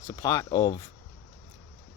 So part of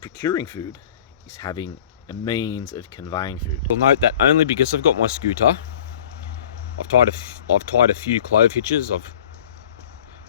procuring food is having a means of conveying food. You'll note that only because I've got my scooter, I've tied a few clove hitches, I've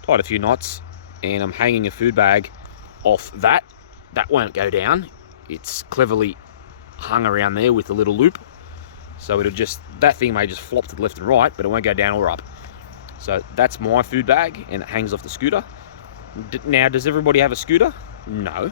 tied a few knots, and I'm hanging a food bag off that. That won't go down. It's cleverly hung around there with a little loop. So that thing may just flop to the left and right, but it won't go down or up. So that's my food bag, and it hangs off the scooter. Now, does everybody have a scooter? No.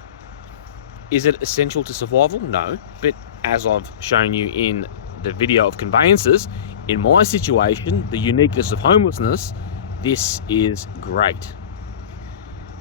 Is it essential to survival? No. But as I've shown you in the video of conveyances, in my situation, the uniqueness of homelessness, this is great.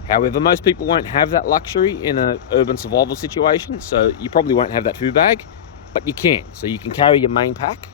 However, most people won't have that luxury in an urban survival situation, so you probably won't have that food bag, but you can. So you can carry your main pack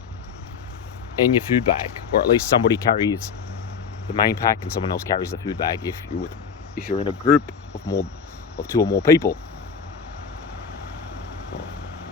and your food bag, or at least somebody carries the main pack and someone else carries the food bag if you're in a group of 2 or more people. Well,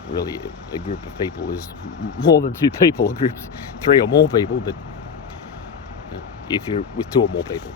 really, a group of people is more than 2 people. A group's 3 or more people, but if you're with 2 or more people.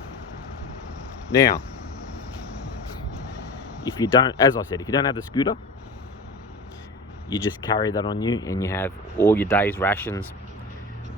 Now, if you don't, as I said, if you don't have the scooter, you just carry that on you and you have all your day's rations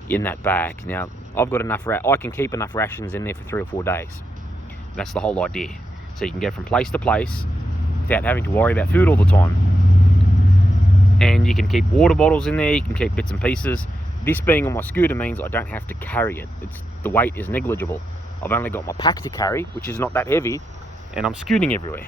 in that bag. Now, I've got enough, I can keep enough rations in there for 3 or 4 days. That's the whole idea. So you can go from place to place without having to worry about food all the time. And you can keep water bottles in there, you can keep bits and pieces. This being on my scooter means I don't have to carry it. The weight is negligible. I've only got my pack to carry, which is not that heavy, and I'm scooting everywhere.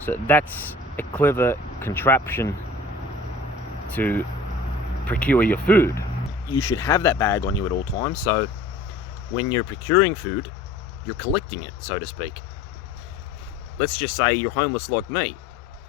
So that's a clever contraption to procure your food. You should have that bag on you at all times, so when you're procuring food, you're collecting it, so to speak. Let's just say you're homeless like me.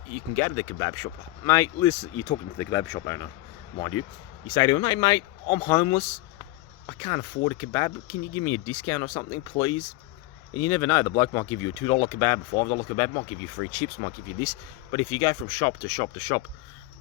You can go to the kebab shop. Mate, listen, you're talking to the kebab shop owner, mind you. You say to him, hey mate, I'm homeless. I can't afford a kebab. Can you give me a discount or something, please? And you never know, the bloke might give you a $2 kebab, a $5 kebab, might give you free chips, might give you this. But if you go from shop to shop to shop,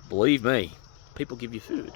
believe me, people give you food.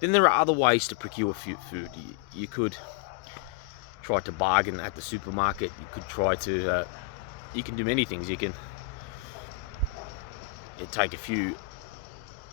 Then there are other ways to procure food. You could try to bargain at the supermarket. You could try to, you can do many things. You can take a few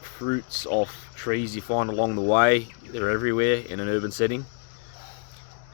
fruits off trees you find along the way. They're everywhere in an urban setting.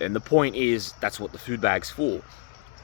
And the point is, that's what the food bag's for.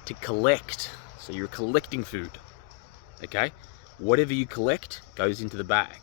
To collect. So you're collecting food. Okay? Whatever you collect goes into the bag.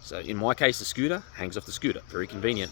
So in my case, the scooter hangs off the scooter. Very convenient.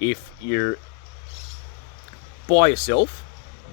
If you're by yourself,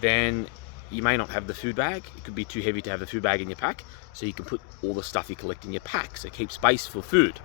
then you may not have the food bag. It could be too heavy to have the food bag in your pack. So you can put all the stuff you collect in your pack. So keep space for food.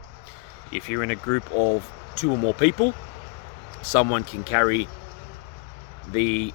If you're in a group of 2 or more people, someone can carry the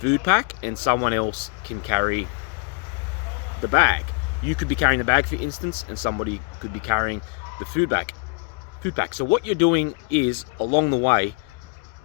food pack and someone else can carry the bag. You could be carrying the bag, for instance, and somebody could be carrying the food pack. So what you're doing is, along the way,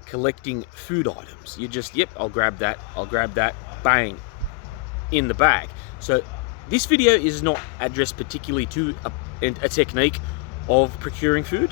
collecting food items. You just, yep, I'll grab that, bang, in the bag. So this video is not addressed particularly to a technique of procuring food.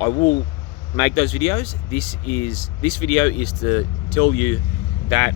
I will make those videos. This video is to tell you that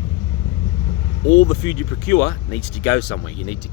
all the food you procure needs to go somewhere. You need to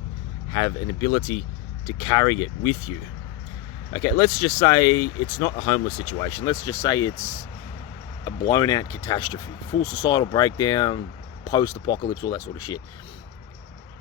have an ability to carry it with you. Okay, let's just say it's not a homeless situation. Let's just say it's a blown out catastrophe, full societal breakdown, post-apocalypse, all that sort of shit.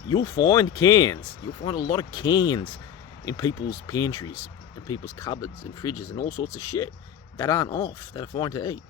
You'll find cans. You'll find a lot of cans in people's pantries and people's cupboards and fridges and all sorts of shit that aren't off, that are fine to eat.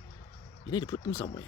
You need to put them somewhere.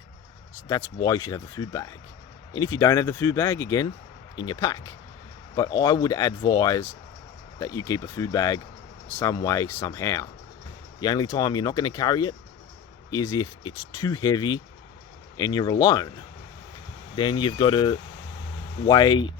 So that's why you should have a food bag. And if you don't have the food bag, again, in your pack. But I would advise that you keep a food bag some way, somehow. The only time you're not going to carry it is if it's too heavy and you're alone. Then you've got to weigh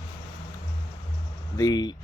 the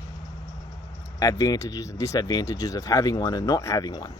advantages and disadvantages of having one and not having one.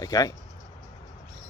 Okay?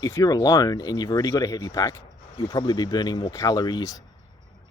If you're alone and you've already got a heavy pack, you'll probably be burning more calories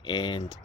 and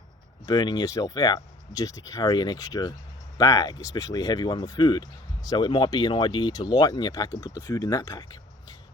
burning yourself out just to carry an extra bag, especially a heavy one with food. So it might be an idea to lighten your pack and put the food in that pack.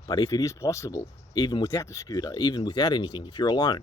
But if it is possible, even without the scooter, even without anything, if you're alone,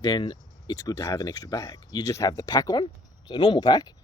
then it's good to have an extra bag. You just have the pack on, so a normal pack,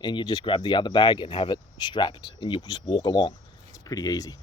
and you just grab the other bag and have it strapped, and you just walk along. It's pretty easy.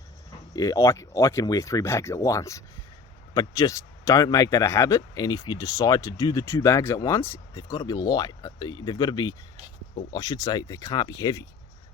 Yeah, I can wear 3 bags at once, but just don't make that a habit. And if you decide to do the 2 bags at once, they've got to be light. They've got to be, well, I should say, they can't be heavy.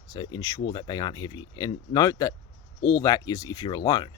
So ensure that they aren't heavy. And note that all that is if you're alone.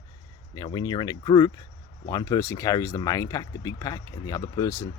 Now, when you're in a group, one person carries the main pack, the big pack, and the other person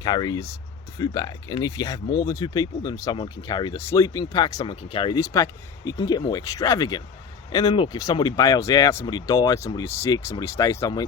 carries the food bag. And if you have more than 2 people, then someone can carry the sleeping pack, someone can carry this pack. It can get more extravagant. And then look, if somebody bails out, somebody dies, somebody is sick, somebody stays somewhere,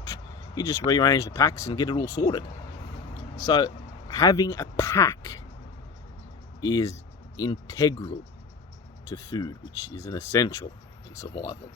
you just rearrange the packs and get it all sorted. So having a pack is integral to food, which is an essential in survival.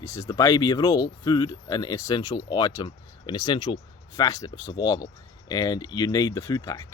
This is the baby of it all. Food, an essential item, an essential facet of survival. And you need the food pack.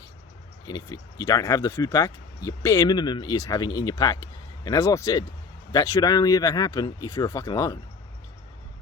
And if you don't have the food pack, your bare minimum is having in your pack. And as I said, that should only ever happen if you're fucking alone.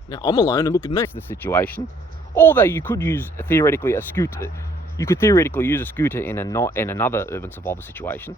Now, I'm alone, and look at me. The situation. Although you could use, theoretically, a scooter. You could theoretically use a scooter in another urban survival situation.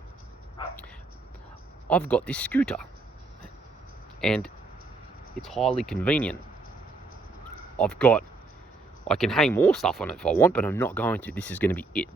I've got this scooter. And it's highly convenient. I can hang more stuff on it if I want, but I'm not going to. This is going to be it.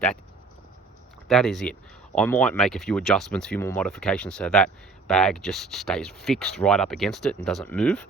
That is it. I might make a few adjustments, a few more modifications so that bag just stays fixed right up against it and doesn't move.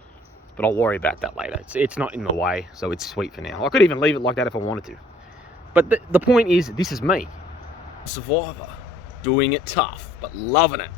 But I'll worry about that later. It's not in the way, so it's sweet for now. I could even leave it like that if I wanted to. But the point is, this is me. Survivor. Doing it tough, but loving it.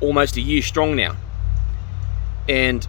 Almost a year strong now. And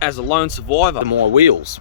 as a lone survivor, my wheels.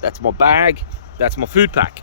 That's my bag. That's my food pack.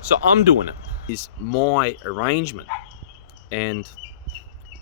So I'm doing it. It's my arrangement. And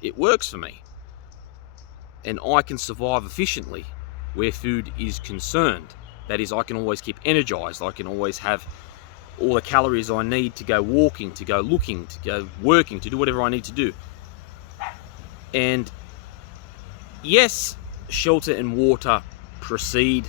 it works for me. And I can survive efficiently where food is concerned. That is, I can always keep energized. I can always have all the calories I need to go walking, to go looking, to go working, to do whatever I need to do. And yes, shelter and water precede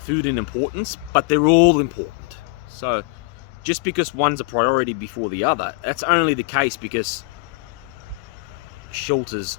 food in importance, but they're all important. So just because one's a priority before the other, that's only the case because shelter's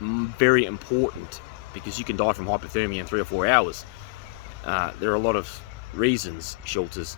very important, because you can die from hypothermia in 3 or 4 hours. There are a lot of reasons shelter's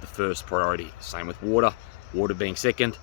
the first priority. Same with water being second.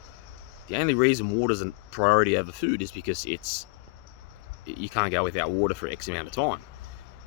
The only reason water's a priority over food is because you can't go without water for X amount of time,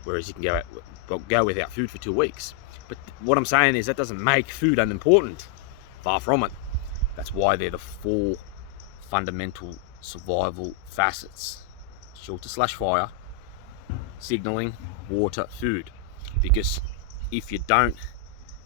whereas you can go without food for 2 weeks. But what I'm saying is that doesn't make food unimportant. Far from it. That's why they're the 4 fundamental survival facets: shelter/fire, signaling, water, food. Because if you don't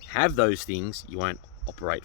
have those things, you won't operate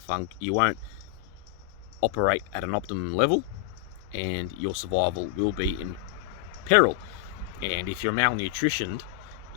at an optimum level, and your survival will be in peril. And if you're malnutritioned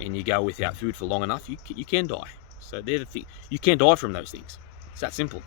and you go without food for long enough, you can die. So they're the thing. You can die from those things. It's that simple.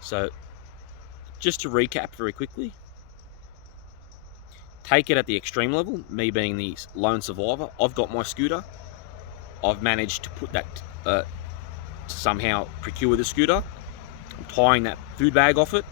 So just to recap very quickly, take it at the extreme level. Me being the lone survivor, I've got my scooter. I've managed to put that to somehow procure the scooter. I'm tying that food bag off it.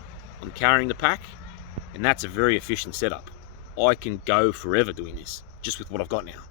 I'm carrying the pack, and that's a very efficient setup. I can go forever doing this just with what I've got now.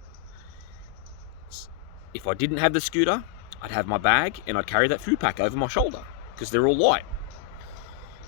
If I didn't have the scooter, I'd have my bag and I'd carry that food pack over my shoulder because they're all light.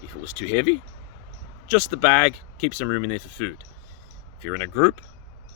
If it was too heavy, just the bag, keep some room in there for food. If you're in a group,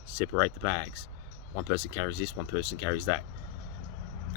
separate the bags. One person carries this, one person carries that.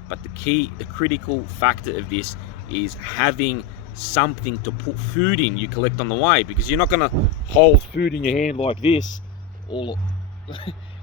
But the critical factor of this is having something to put food in you collect on the way, because you're not going to hold food in your hand like this, all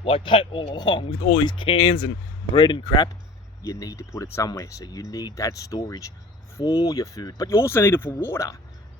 like that all along with all these cans and bread and crap. You need to put it somewhere, so you need that storage for your food, but you also need it for water.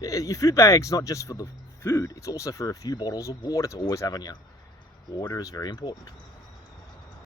Your food bag's not just for the food, it's also for a few bottles of water to always have on you. Water is very important.